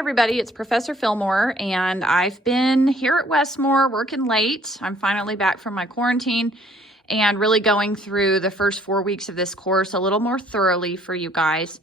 everybody, it's Professor Fillmore, and I've been here at Westmore working late. I'm finally back from my quarantine and really going through the first 4 weeks of this course a little more thoroughly for you guys.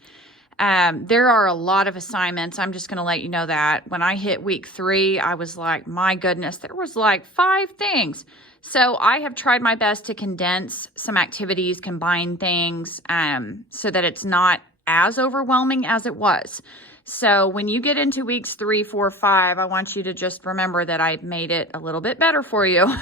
There are a lot of assignments. I'm just going to let you know that. When I hit week 3, I was like, my goodness, there was like 5 things. So I have tried my best to condense some activities, combine things, so that it's not as overwhelming as it was. So when you get into weeks 3, 4, 5, I want you to just remember that I made it a little bit better for you.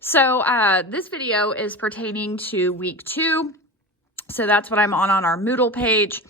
So this video is pertaining to week 2. So that's what I'm on our Moodle page.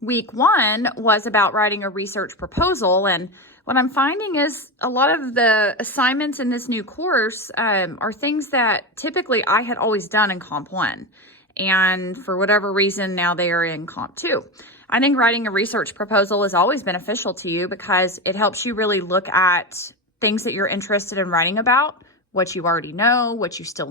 Week 1 was about writing a research proposal. And what I'm finding is a lot of the assignments in this new course are things that typically I had always done in Comp 1. And for whatever reason, now they are in Comp 2. I think writing a research proposal is always beneficial to you because it helps you really look at things that you're interested in writing about, what you already know, what you still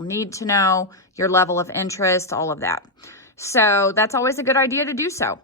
need to know, your level of interest, all of that. So that's always a good idea to do so.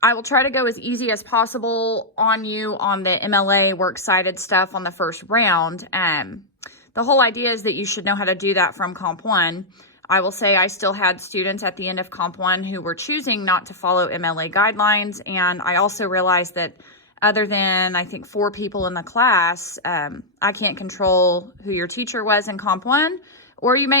I will try to go as easy as possible on you on the MLA works cited stuff on the first round. The whole idea is that you should know how to do that from Comp 1. I will say I still had students at the end of Comp 1 who were choosing not to follow MLA guidelines. And I also realized that other than, I think, 4 people in the class, I can't control who your teacher was in Comp 1, or you may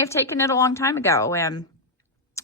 have taken it a long time ago. And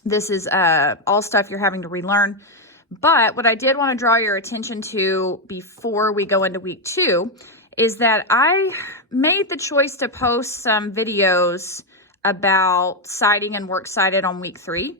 this is all stuff you're having to relearn. But what I did want to draw your attention to before we go into week 2 is that I made the choice to post some videos about citing and works cited on week 3,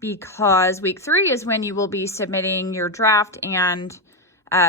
because week 3 is when you will be submitting your draft and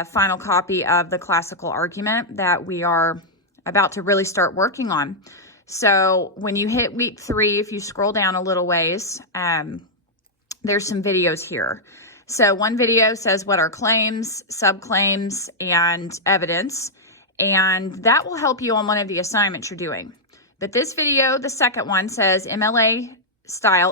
final copy of the classical argument that we are about to really start working on. So when you hit week 3, if you scroll down a little ways, there's some videos here. So one video says what are claims, subclaims, and evidence, and that will help you on one of the assignments you're doing. But this video, the second one, says MLA style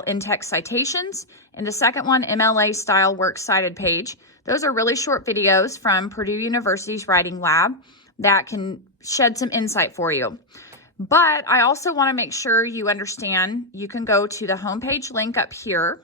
in-text citations, and the second one, MLA style works cited page. Those are really short videos from Purdue University's writing lab that can shed some insight for you. But I also want to make sure you understand you can go to the homepage link up here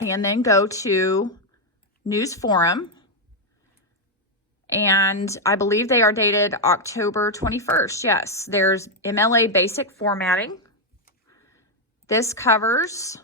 and then go to News Forum. And I believe they are dated October 21st. Yes, there's MLA basic formatting. This covers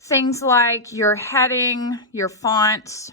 things like your heading, your font,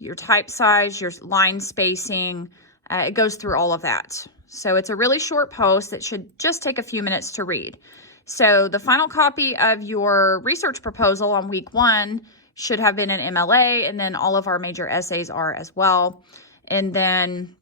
your type size, your line spacing. It goes through all of that. So it's a really short post that should just take a few minutes to read. So the final copy of your research proposal on week 1 should have been an MLA, and then all of our major essays are as well. And then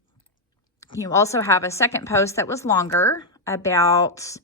you also have a second post that was longer about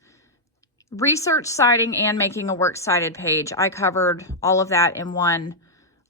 research citing and making a works cited page. I covered all of that in one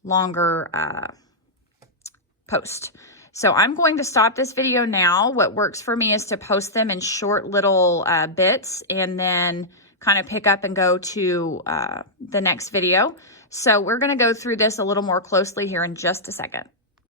longer post. So I'm going to stop this video now. What works for me is to post them in short little bits and then kind of pick up and go to the next video. So we're going to go through this a little more closely here in just a second.